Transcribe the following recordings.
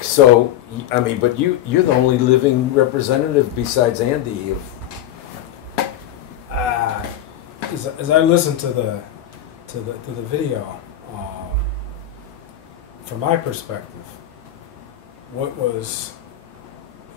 So, I mean, but you're the only living representative besides Andy of, Uh, as I listened to the video, from my perspective, what was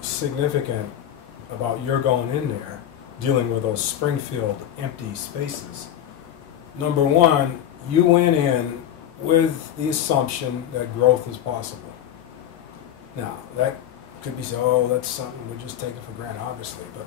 significant about your going in there, dealing with those Springfield empty spaces. Number one, you went in with the assumption that growth is possible. Now, that could be said, oh, that's something we're just taking for granted, obviously, but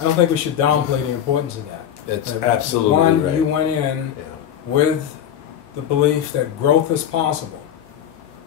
I don't think we should downplay the importance of that. that's That absolutely one, right. you went in Yeah. with the belief that growth is possible,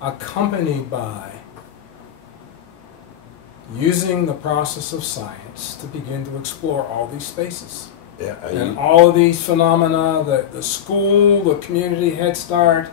accompanied by using the process of science to begin to explore all these spaces. Yeah, And all of these phenomena, the school, the community head start,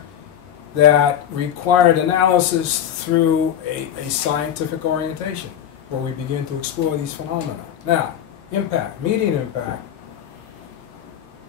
that required analysis through a scientific orientation, where we begin to explore these phenomena. Now, impact, immediate impact,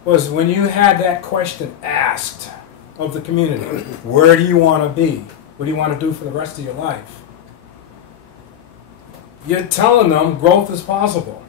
was when you had that question asked of the community, where do you want to be? What do you want to do for the rest of your life? You're telling them growth is possible.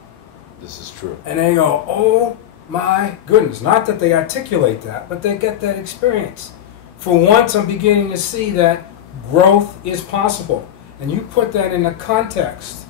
this is true. And they go, oh my goodness. Not that they articulate that, but they get that experience. For once, I'm beginning to see that growth is possible. And you put that in the context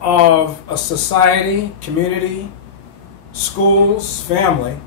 of a society, community, schools, family,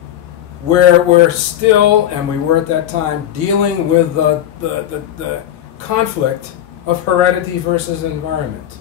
where we're still, and we were at that time, dealing with the conflict of heredity versus environment.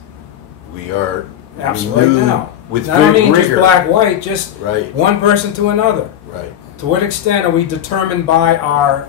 We are Absolutely right now. with I don't mean just rigor. black, white, just Right, one person to another. right. To what extent are we determined by our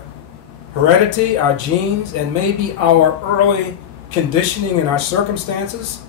heredity, our genes, and maybe our early conditioning and our circumstances?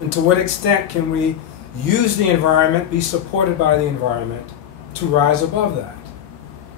And to what extent can we use the environment, be supported by the environment, to rise above that?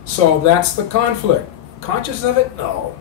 So that's the conflict. Conscious of it? No.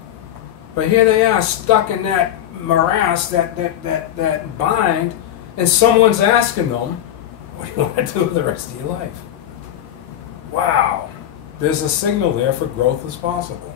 But here they are, stuck in that morass, that bind, and someone's asking them, what do you want to do with the rest of your life? Wow. There's a signal there for growth is possible.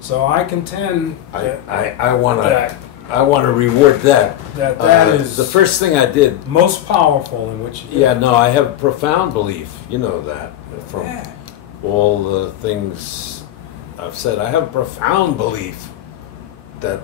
So I contend I want to reward that. that is the first thing I did. most powerful in which you Yeah, no, I have profound belief. You know that from Yeah. all the things I've said. I have profound belief that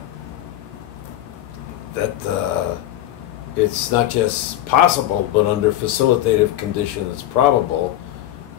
it's not just possible, but under facilitative conditions, probable.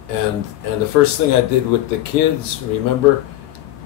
And the first thing I did with the kids, remember,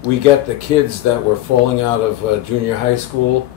we got the kids that were falling out of junior high school,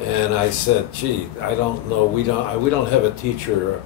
and I said, "Gee, I don't know. We don't have a teacher,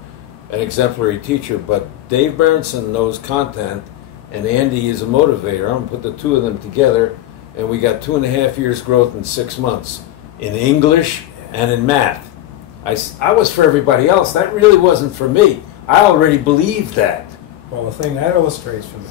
an exemplary teacher, but Dave Berenson knows content, and Andy is a motivator. I'm gonna put the two of them together, and we got 2.5 years growth in 6 months in English and in math. I was for everybody else. That really wasn't for me. I already believed that. Well, the thing that illustrates for me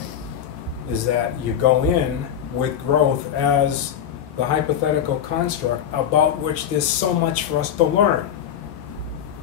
is that you go in with growth as the hypothetical construct about which there's so much for us to learn.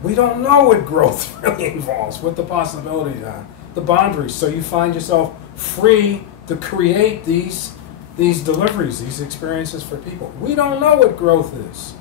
We don't know what growth really involves, what the possibilities are, the boundaries. So you find yourself free to create these deliveries, these experiences for people. We don't know what growth is.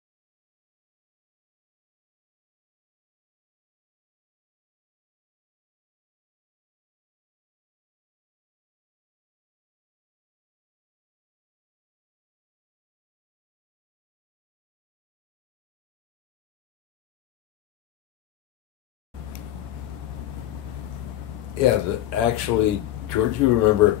Yeah, actually, George, you remember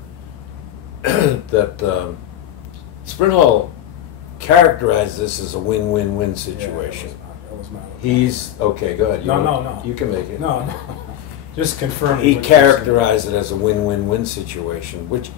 that Sprint Hall characterized this as a win-win-win situation. Yeah, that was not He's okay. Go ahead. No. You can make it. No. Just confirming. He what you're saying. characterized it as a win-win-win situation, which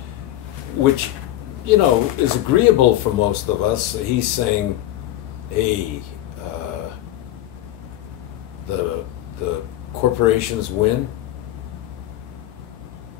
you know is agreeable for most of us. He's saying, "Hey, the corporations win,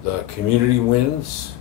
the community wins,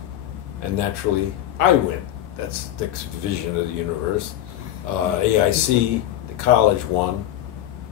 and naturally I win." That's Dick's vision of the universe. AIC, the college won.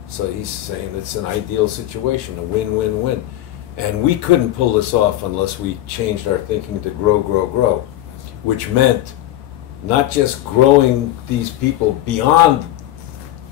So he's saying it's an ideal situation, a win-win-win. And we couldn't pull this off unless we changed our thinking to grow, grow, grow, which meant not just growing these people beyond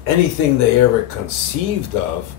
anything they ever conceived of,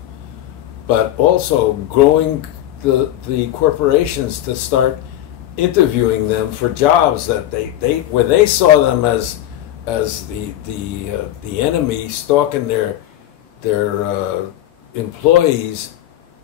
but also growing the corporations to start interviewing them for jobs that where they saw them as the enemy stalking their employees.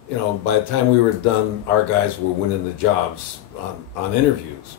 You know, by the time we were done, our guys were winning the jobs on interviews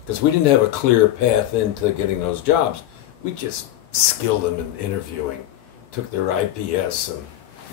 because we didn't have a clear path into getting those jobs. We just skilled them in interviewing, took their IPS and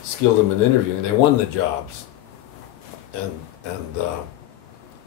skilled them in interviewing. They won the jobs, and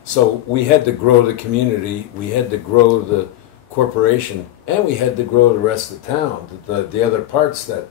so we had to grow the community, we had to grow the corporation, and we had to grow the rest of town, the other parts that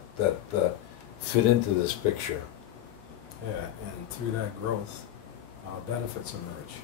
fit into this picture. Yeah, and through that growth, benefits emerge.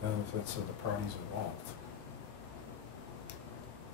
Benefits of the parties involved.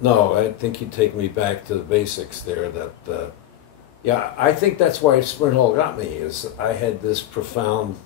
No, I think you take me back to the basics there. Yeah, I think that's why Sprint Hall got me. Is I had this profound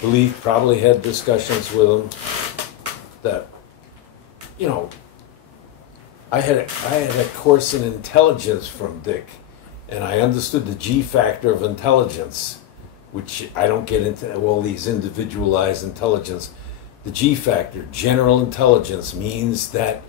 belief. Probably had discussions with him that, you know, I had a course in intelligence from Dick, and I understood the G factor of intelligence, which I don't get into all these individualized intelligence. The G factor, general intelligence, means that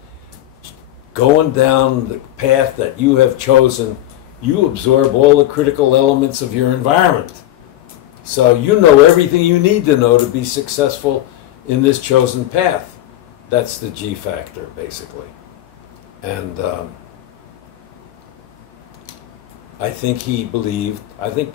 going down the path that you have chosen, you absorb all the critical elements of your environment. So you know everything you need to know to be successful in this chosen path. That's the G factor, basically. And I think he believed, the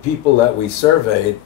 people that we surveyed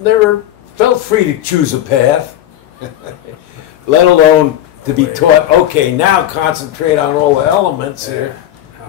never felt free to choose a path, let alone to be taught, okay, now concentrate on all the elements here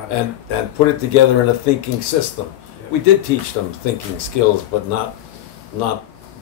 and put it together in a thinking system. We did teach them thinking skills, but not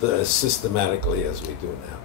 as systematically as we do now.